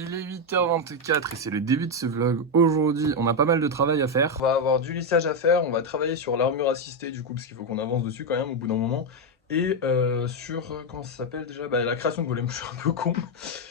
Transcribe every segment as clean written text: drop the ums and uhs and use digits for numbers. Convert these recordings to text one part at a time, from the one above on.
Il est 8h24 et c'est le début de ce vlog. Aujourd'hui, on a pas mal de travail à faire. On va avoir du lissage à faire, on va travailler sur l'armure assistée du coup, parce qu'il faut qu'on avance dessus quand même au bout d'un moment. Et sur, comment ça s'appelle déjà, la création de golem, je suis un peu con.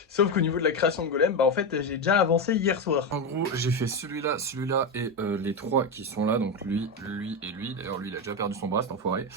Sauf qu'au niveau de la création de golem, en fait, j'ai déjà avancé hier soir. En gros, j'ai fait celui-là, celui-là et les trois qui sont là, donc lui, lui et lui. D'ailleurs, lui, il a déjà perdu son bras, cet enfoiré.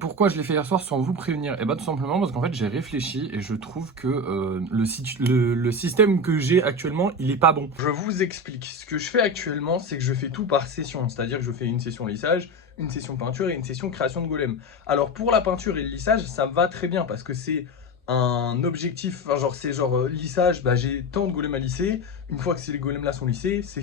Pourquoi je l'ai fait hier soir sans vous prévenir? Et bah tout simplement parce qu'en fait j'ai réfléchi et je trouve que le système que j'ai actuellement il est pas bon. Je vous explique. Ce que je fais actuellement c'est que je fais tout par session. C'est-à-dire que je fais une session lissage, une session peinture et une session création de golem. Alors pour la peinture et le lissage ça va très bien parce que c'est un objectif, enfin genre c'est genre lissage, j'ai tant de golems à lisser. Une fois que ces golems là sont lissés c'est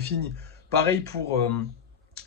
fini. Pareil pour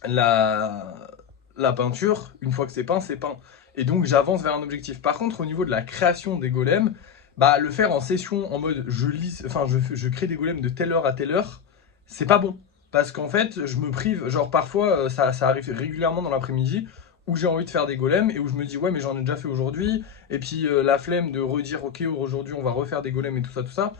la la peinture, une fois que c'est peint, c'est peint. Et donc j'avance vers un objectif. Par contre, au niveau de la création des golems, le faire en session, en mode je lisse, enfin je crée des golems de telle heure à telle heure, c'est pas bon. Parce qu'en fait, je me prive, genre parfois, ça arrive régulièrement dans l'après-midi, où j'ai envie de faire des golems, et où je me dis, ouais, mais j'en ai déjà fait aujourd'hui, et puis la flemme de redire, ok, aujourd'hui on va refaire des golems et tout ça, tout ça.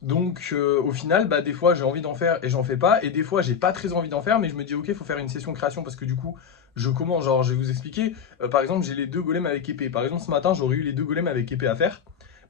Donc au final, des fois j'ai envie d'en faire et j'en fais pas, et des fois j'ai pas très envie d'en faire, mais je me dis, ok, faut faire une session création, parce que du coup, je commence, genre je vais vous expliquer, par exemple j'ai les deux golems avec épée, par exemple ce matin j'aurais eu les deux golems avec épée à faire,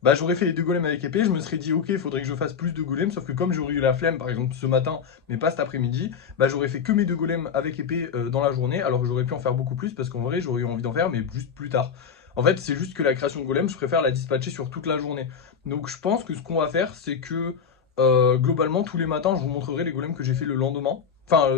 j'aurais fait les deux golems avec épée, je me serais dit ok il faudrait que je fasse plus de golems, sauf que comme j'aurais eu la flemme par exemple ce matin, mais pas cet après-midi, j'aurais fait que mes deux golems avec épée dans la journée, alors que j'aurais pu en faire beaucoup plus, parce qu'en vrai j'aurais eu envie d'en faire, mais juste plus tard. En fait c'est juste que la création de golem, je préfère la dispatcher sur toute la journée. Donc je pense que ce qu'on va faire c'est que globalement tous les matins je vous montrerai les golems que j'ai fait le lendemain, enfin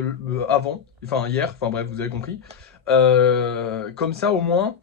avant, enfin hier, enfin bref vous avez compris. Comme ça, au moins,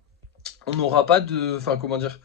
on n'aura pas de... Enfin, comment dire?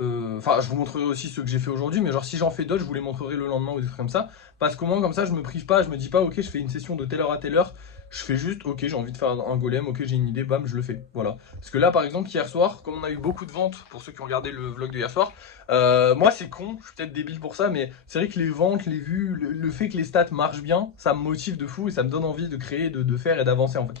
Enfin, je vous montrerai aussi ceux que j'ai fait aujourd'hui, mais genre si j'en fais d'autres, je vous les montrerai le lendemain ou des trucs comme ça. Parce qu'au moins, comme ça, je me prive pas, je me dis pas, ok, je fais une session de telle heure à telle heure. Je fais juste, ok, j'ai envie de faire un golem, ok, j'ai une idée, bam, je le fais. Voilà. Parce que là, par exemple, hier soir, comme on a eu beaucoup de ventes, pour ceux qui ont regardé le vlog de hier soir, moi, c'est con, je suis peut-être débile pour ça, mais c'est vrai que les ventes, les vues, le fait que les stats marchent bien, ça me motive de fou et ça me donne envie de créer, de faire et d'avancer en fait.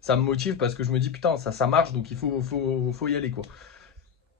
Ça me motive parce que je me dis, putain, ça marche, donc il faut y aller quoi.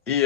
Et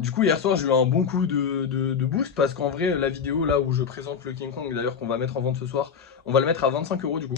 du coup, hier soir, j'ai eu un bon coup de boost parce qu'en vrai, la vidéo là où je présente le King Kong, d'ailleurs qu'on va mettre en vente ce soir, on va le mettre à 25 € du coup.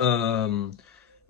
Euh,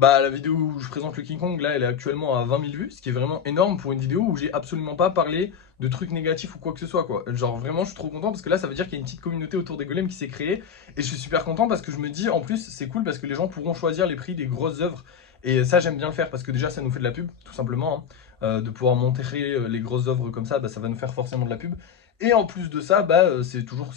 la vidéo où je présente le King Kong, là, elle est actuellement à 20 000 vues, ce qui est vraiment énorme pour une vidéo où j'ai absolument pas parlé de trucs négatifs ou quoi que ce soit, quoi. Genre, vraiment, je suis trop content parce que là, ça veut dire qu'il y a une petite communauté autour des golems qui s'est créée. Et je suis super content parce que je me dis, en plus, c'est cool parce que les gens pourront choisir les prix des grosses œuvres. Et ça, j'aime bien le faire parce que déjà, ça nous fait de la pub, tout simplement, hein. De pouvoir montrer les grosses œuvres comme ça va nous faire forcément de la pub. Et en plus de ça, c'est toujours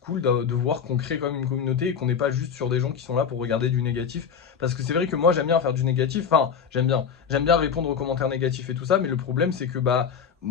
cool de voir qu'on crée quand même une communauté et qu'on n'est pas juste sur des gens qui sont là pour regarder du négatif. Parce que c'est vrai que moi j'aime bien faire du négatif, enfin j'aime bien répondre aux commentaires négatifs et tout ça, mais le problème c'est que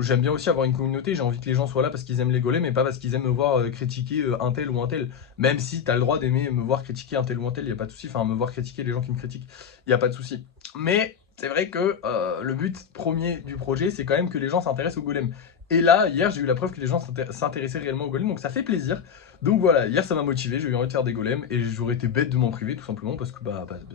j'aime bien aussi avoir une communauté, j'ai envie que les gens soient là parce qu'ils aiment les golems, mais pas parce qu'ils aiment me voir critiquer un tel ou un tel. Même si t'as le droit d'aimer me voir critiquer un tel ou un tel, y a pas de souci, enfin me voir critiquer les gens qui me critiquent, y a pas de souci. Mais c'est vrai que le but premier du projet c'est quand même que les gens s'intéressent aux golems. Et là, hier, j'ai eu la preuve que les gens s'intéressaient réellement aux golems, donc ça fait plaisir. Donc voilà, hier ça m'a motivé, j'ai eu envie de faire des golems et j'aurais été bête de m'en priver tout simplement parce que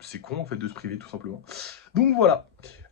c'est con en fait de se priver tout simplement. Donc voilà.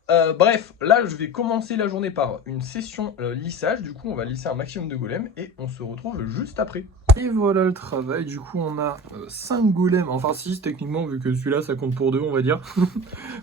Bref, là je vais commencer la journée par une session lissage, du coup on va lisser un maximum de golems et on se retrouve juste après. Et voilà le travail, du coup on a 5 golems, enfin 6 techniquement vu que celui-là ça compte pour 2 on va dire.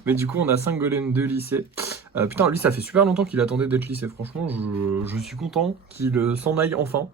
Mais du coup on a 5 golems de lissés. Putain lui ça fait super longtemps qu'il attendait d'être lissé, franchement je suis content qu'il s'en aille enfin.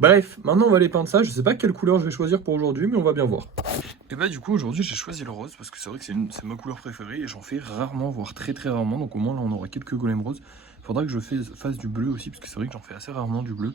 Bref, maintenant on va aller peindre ça, je sais pas quelle couleur je vais choisir pour aujourd'hui mais on va bien voir. Et du coup aujourd'hui j'ai choisi le rose parce que c'est vrai que c'est ma couleur préférée et j'en fais rarement, voire très très rarement, donc au moins là on aura quelques golems roses. Faudra que je fasse du bleu aussi parce que c'est vrai que j'en fais assez rarement du bleu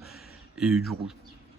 et du rouge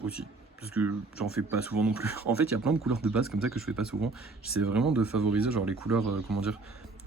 aussi. Parce que j'en fais pas souvent non plus. En fait il y a plein de couleurs de base comme ça que je fais pas souvent. J'essaie vraiment de favoriser genre les couleurs, comment dire.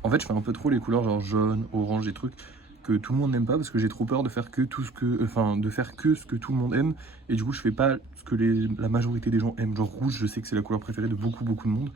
En fait je fais un peu trop les couleurs genre jaune, orange, des trucs que tout le monde n'aime pas parce que j'ai trop peur de faire que tout ce que, de faire que ce que tout le monde aime et du coup je fais pas ce que la majorité des gens aiment. Genre rouge, je sais que c'est la couleur préférée de beaucoup de monde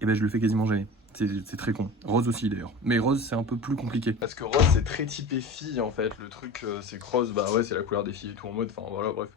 et je le fais quasiment jamais. C'est très con. Rose aussi d'ailleurs. Mais rose c'est un peu plus compliqué. Parce que rose c'est très typé fille en fait. Le truc c'est que rose ouais c'est la couleur des filles et tout en mode. Enfin voilà bref.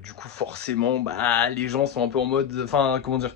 Du coup forcément les gens sont un peu en mode. Enfin comment dire.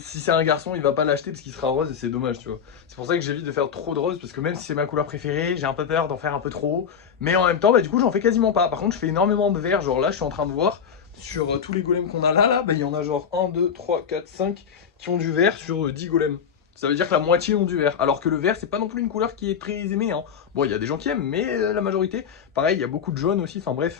Si c'est un garçon il va pas l'acheter parce qu'il sera rose et c'est dommage tu vois. C'est pour ça que j'évite de faire trop de rose parce que même si c'est ma couleur préférée j'ai un peu peur d'en faire un peu trop. Mais en même temps du coup j'en fais quasiment pas. Par contre je fais énormément de vert. Genre là je suis en train de voir. sur tous les golems qu'on a là, bah, il y en a genre 1, 2, 3, 4, 5 qui ont du vert sur 10 golems. Ça veut dire que la moitié ont du vert. Alors que le vert, c'est pas non plus une couleur qui est très aimée. Hein. Bon, il y a des gens qui aiment, mais la majorité, pareil, il y a beaucoup de jaune aussi. Enfin bref,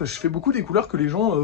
je fais beaucoup des couleurs que les gens,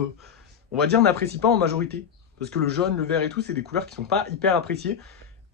on va dire, n'apprécient pas en majorité. Parce que le jaune, le vert et tout, c'est des couleurs qui sont pas hyper appréciées.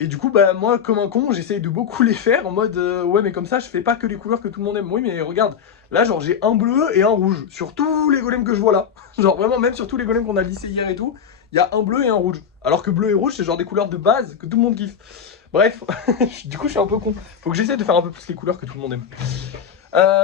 Et du coup, bah moi, comme un con, j'essaye de beaucoup les faire en mode ouais, mais comme ça, je fais pas que les couleurs que tout le monde aime. Oui, mais regarde, là, genre, j'ai un bleu et un rouge sur tous les golems que je vois là. Genre, vraiment, même sur tous les golems qu'on a lissés hier et tout, il y a un bleu et un rouge. Alors que bleu et rouge, c'est genre des couleurs de base que tout le monde kiffe. Bref, du coup, je suis un peu con. Faut que j'essaie de faire un peu plus les couleurs que tout le monde aime.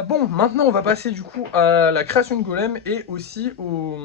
Bon, maintenant, on va passer du coup à la création de golem et aussi au.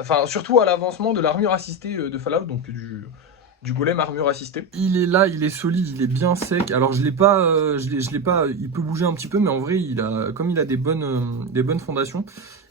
Enfin, surtout à l'avancement de l'armure assistée de Fallout, donc du golem armure assistée. Il est là, il est solide, il est bien sec. Alors je l'ai pas, je l'ai pas. Il peut bouger un petit peu, mais en vrai, comme il a des bonnes fondations,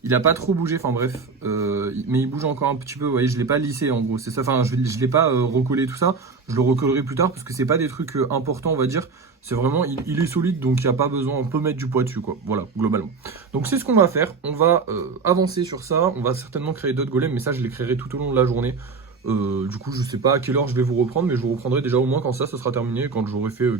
il a pas trop bougé. Enfin bref, mais il bouge encore un petit peu. Vous voyez, je l'ai pas lissé en gros. C'est ça. Enfin, je l'ai pas recollé tout ça. Je le recollerai plus tard parce que c'est pas des trucs importants, on va dire. C'est vraiment, il est solide, donc il n'y a pas besoin. On peut mettre du poids dessus, quoi. Voilà, globalement. Donc c'est ce qu'on va faire. On va avancer sur ça. On va certainement créer d'autres golems, mais ça, je les créerai tout au long de la journée. Du coup, je sais pas à quelle heure je vais vous reprendre, mais je vous reprendrai déjà au moins quand ça sera terminé, quand j'aurai fait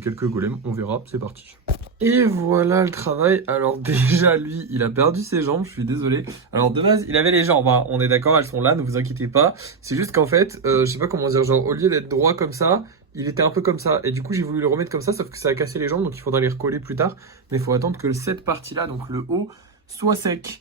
quelques golems, on verra, c'est parti. Et voilà le travail. Alors déjà, lui, il a perdu ses jambes, je suis désolé. Alors de base, il avait les jambes, hein. On est d'accord, elles sont là, ne vous inquiétez pas. C'est juste qu'en fait, je sais pas comment dire, genre au lieu d'être droit comme ça, il était un peu comme ça. Et du coup, j'ai voulu le remettre comme ça, sauf que ça a cassé les jambes, donc il faudra les recoller plus tard. Mais il faut attendre que cette partie-là, donc le haut, soit sec.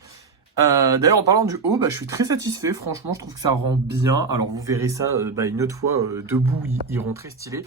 D'ailleurs, en parlant du haut, bah, je suis très satisfait. Franchement, je trouve que ça rend bien. Alors, vous verrez ça une autre fois debout, il rend très stylé.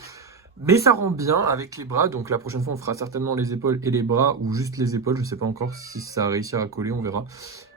Mais ça rend bien avec les bras. Donc, la prochaine fois, on fera certainement les épaules et les bras, ou juste les épaules. Je sais pas encore si ça a réussi à coller, on verra.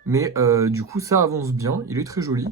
Mais du coup, ça avance bien. Il est très joli.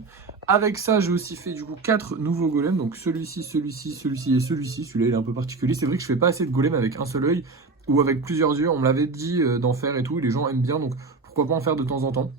Avec ça, j'ai aussi fait du coup 4 nouveaux golems. Donc, celui-ci, celui-ci, celui-ci et celui-ci. Celui-là, il est un peu particulier. C'est vrai que je fais pas assez de golems avec un seul œil ou avec plusieurs yeux. On me l'avait dit d'en faire et tout. Et les gens aiment bien. Donc, pourquoi pas en faire de temps en temps.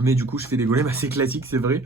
Mais du coup, je fais des golems assez classiques, c'est vrai.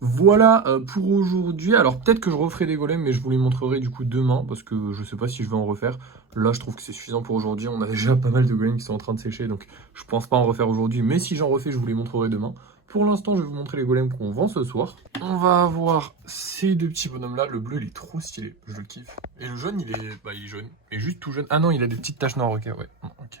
Voilà pour aujourd'hui. Alors peut-être que je referai des golems, mais je vous les montrerai du coup demain, parce que je sais pas si je vais en refaire. Là, je trouve que c'est suffisant pour aujourd'hui. On a déjà pas mal de golems qui sont en train de sécher, donc je pense pas en refaire aujourd'hui. Mais si j'en refais, je vous les montrerai demain. Pour l'instant, je vais vous montrer les golems qu'on vend ce soir. On va avoir ces deux petits bonhommes-là. Le bleu, il est trop stylé, je le kiffe. Et le jaune, il est jaune. Il est juste tout jaune. Ah non, il a des petites taches noires, ok, ouais. Ok.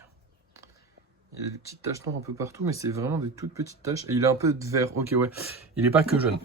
Il y a des petites taches noires un peu partout, mais c'est vraiment des toutes petites taches. Et il a un peu de vert. Ok, ouais. Il est pas que jaune.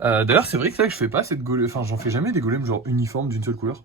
D'ailleurs, c'est vrai que ça, je fais pas cette golem. Enfin, j'en fais jamais des golems genre uniformes d'une seule couleur.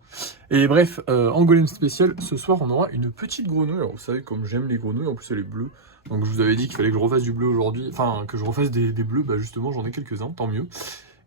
Et bref, en golem spécial, ce soir, on aura une petite grenouille. Alors, vous savez, comme j'aime les grenouilles, en plus, elle est bleue. Donc, je vous avais dit qu'il fallait que je refasse du bleu aujourd'hui. Enfin, que je refasse des bleus. Bah, justement, j'en ai quelques-uns, tant mieux.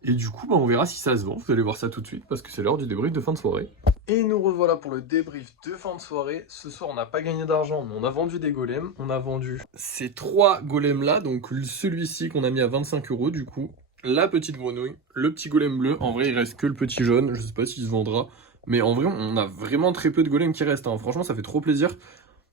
Et du coup, bah, on verra si ça se vend. Vous allez voir ça tout de suite parce que c'est l'heure du débrief de fin de soirée. Et nous revoilà pour le débrief de fin de soirée. Ce soir, on n'a pas gagné d'argent, mais on a vendu des golems. On a vendu ces 3 golems-là. Donc celui-ci qu'on a mis à 25 € du coup. La petite grenouille, le petit golem bleu. En vrai, il reste que le petit jaune. Je sais pas s'il se vendra. Mais en vrai, on a vraiment très peu de golems qui restent. Hein. Franchement, ça fait trop plaisir.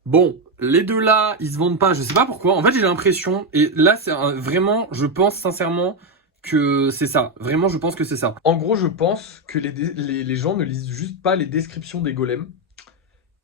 Bon, les deux là, ils se vendent pas. Je sais pas pourquoi. En fait, j'ai l'impression. Et là, c'est vraiment, je pense sincèrement que c'est ça. Vraiment, je pense que c'est ça. En gros, je pense que les gens ne lisent juste pas les descriptions des golems.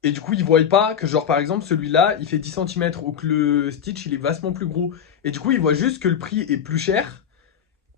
Et du coup, ils voient pas que, genre, par exemple, celui-là, il fait 10 cm ou que le Stitch, il est vachement plus gros. Et du coup, ils voient juste que le prix est plus cher.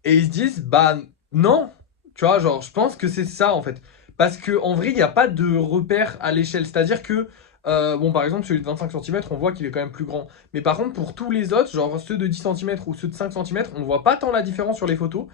Et ils se disent, bah non. Tu vois, genre, je pense que c'est ça, en fait. Parce qu'en vrai, il n'y a pas de repère à l'échelle. C'est-à-dire que, bon, par exemple, celui de 25 cm, on voit qu'il est quand même plus grand. Mais par contre, pour tous les autres, genre ceux de 10 cm ou ceux de 5 cm, on ne voit pas tant la différence sur les photos.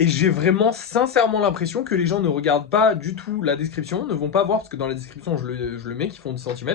Et j'ai vraiment sincèrement l'impression que les gens ne regardent pas du tout la description, ne vont pas voir, parce que dans la description, je le mets, qui font 10 cm.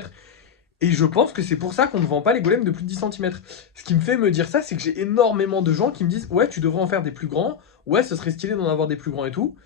Et je pense que c'est pour ça qu'on ne vend pas les golems de plus de 10 cm. Ce qui me fait me dire ça, c'est que j'ai énormément de gens qui me disent « Ouais, tu devrais en faire des plus grands. Ouais, ce serait stylé d'en avoir des plus grands et tout. »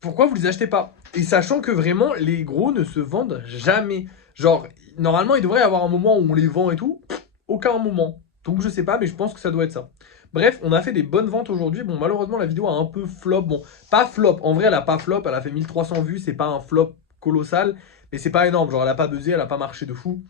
Pourquoi vous les achetez pas? Et sachant que vraiment, les gros ne se vendent jamais. Genre, normalement, il devrait y avoir un moment où on les vend et tout. Aucun moment. Donc je sais pas, mais je pense que ça doit être ça. Bref, on a fait des bonnes ventes aujourd'hui. Bon, malheureusement, la vidéo a un peu flop. Bon, pas flop. En vrai, elle a pas flop. Elle a fait 1300 vues. C'est pas un flop colossal. Mais c'est pas énorme. Genre, elle a pas buzzé. Elle a pas marché de fou.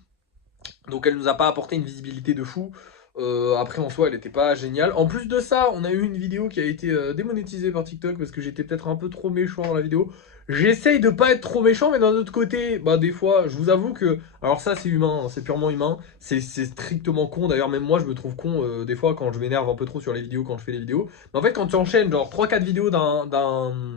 Donc, elle nous a pas apporté une visibilité de fou. Après en soi elle était pas géniale. En plus de ça, on a eu une vidéo qui a été démonétisée par TikTok parce que j'étais peut-être un peu trop méchant dans la vidéo. J'essaye de pas être trop méchant, mais d'un autre côté, bah des fois, je vous avoue que, alors ça c'est humain, hein, c'est purement humain, c'est strictement con. D'ailleurs même moi je me trouve con des fois quand je m'énerve un peu trop sur les vidéos, quand je fais les vidéos. Mais en fait quand tu enchaînes genre 3-4 vidéos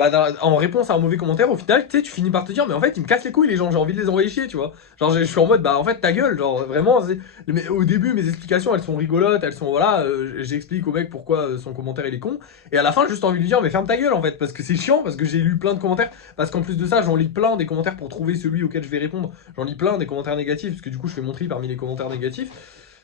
en réponse à un mauvais commentaire, au final, tu sais, tu finis par te dire, mais en fait, ils me cassent les couilles, les gens, j'ai envie de les envoyer chier, tu vois. Genre, je suis en mode, bah, en fait, ta gueule, genre, vraiment, mais au début, mes explications, elles sont rigolotes, elles sont, voilà, j'explique au mec pourquoi son commentaire, il est con, et à la fin, j'ai juste envie de lui dire, mais ferme ta gueule, en fait, parce que c'est chiant, parce que j'ai lu plein de commentaires, parce qu'en plus de ça, j'en lis plein des commentaires pour trouver celui auquel je vais répondre, j'en lis plein des commentaires négatifs, parce que du coup, je fais mon tri parmi les commentaires négatifs.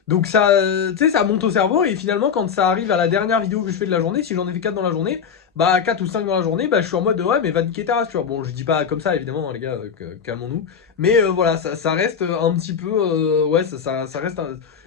Donc ça, tu sais, ça monte au cerveau et finalement quand ça arrive à la dernière vidéo que je fais de la journée, si j'en ai fait 4 dans la journée, bah 4 ou 5 dans la journée, bah je suis en mode ouais mais va niquer ta race, tu vois. Bon je dis pas comme ça évidemment hein, les gars, calmons-nous. Mais voilà, ça reste un petit peu, ouais ça reste,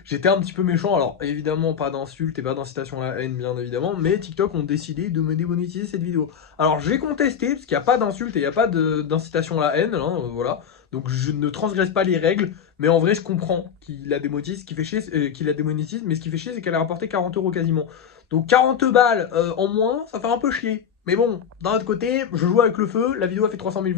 j'étais un petit peu méchant. Alors évidemment pas d'insultes et pas d'incitation à la haine bien évidemment, mais TikTok ont décidé de me démonétiser cette vidéo. Alors j'ai contesté parce qu'il n'y a pas d'insultes et il n'y a pas d'incitation à la haine, hein, voilà. Donc je ne transgresse pas les règles. Mais en vrai, je comprends qu'il la démonétise, qu'il la démonétise, mais ce qui fait chier, c'est qu'elle a rapporté 40 euros quasiment. Donc 40 balles en moins, ça fait un peu chier. Mais bon, d'un autre côté, je joue avec le feu, la vidéo a fait 300 000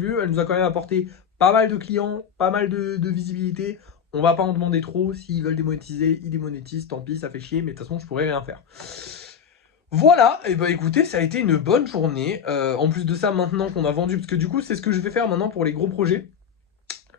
vues, elle nous a quand même apporté pas mal de clients, pas mal de visibilité. On va pas en demander trop, s'ils veulent démonétiser, ils démonétisent, tant pis, ça fait chier, mais de toute façon, je pourrais rien faire. Voilà, et bah écoutez, ça a été une bonne journée. En plus de ça, maintenant qu'on a vendu, parce que du coup, c'est ce que je vais faire maintenant pour les gros projets.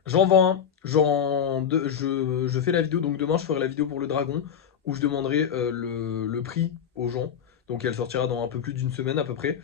J'en vends un, je fais la vidéo, donc demain je ferai la vidéo pour le dragon, où je demanderai le prix aux gens, donc elle sortira dans un peu plus d'une semaine à peu près.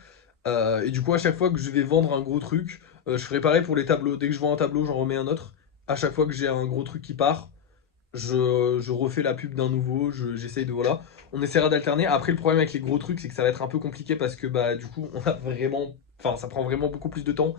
Et du coup à chaque fois que je vais vendre un gros truc, je ferai pareil pour les tableaux, dès que je vends un tableau j'en remets un autre. À chaque fois que j'ai un gros truc qui part, je refais la pub d'un nouveau, j'essaye de voilà. On essaiera d'alterner. Après le problème avec les gros trucs c'est que ça va être un peu compliqué parce que bah du coup on a vraiment, enfin ça prend vraiment beaucoup plus de temps.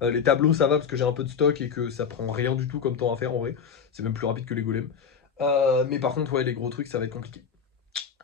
Les tableaux ça va parce que j'ai un peu de stock et que ça prend rien du tout comme temps à faire en vrai. C'est même plus rapide que les golems. Mais par contre ouais les gros trucs ça va être compliqué.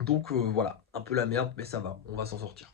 Donc voilà, un peu la merde mais ça va, on va s'en sortir.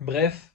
Bref,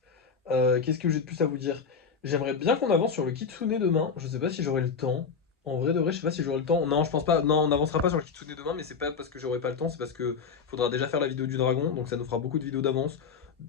qu'est-ce que j'ai de plus à vous dire? J'aimerais bien qu'on avance sur le Kitsune demain. Je sais pas si j'aurai le temps. En vrai de vrai, je sais pas si j'aurai le temps. Non, je pense pas. Non, on n'avancera pas sur le Kitsune demain, mais c'est pas parce que j'aurai pas le temps, c'est parce que faudra déjà faire la vidéo du dragon, donc ça nous fera beaucoup de vidéos d'avance.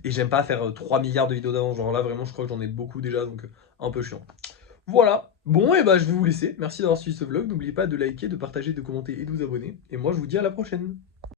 Et j'aime pas faire 3 milliards de vidéos d'avance. Genre là, vraiment, je crois que j'en ai beaucoup déjà, donc un peu chiant. Voilà. Bon, et bah je vais vous laisser. Merci d'avoir suivi ce vlog. N'oubliez pas de liker, de partager, de commenter et de vous abonner. Et moi, je vous dis à la prochaine.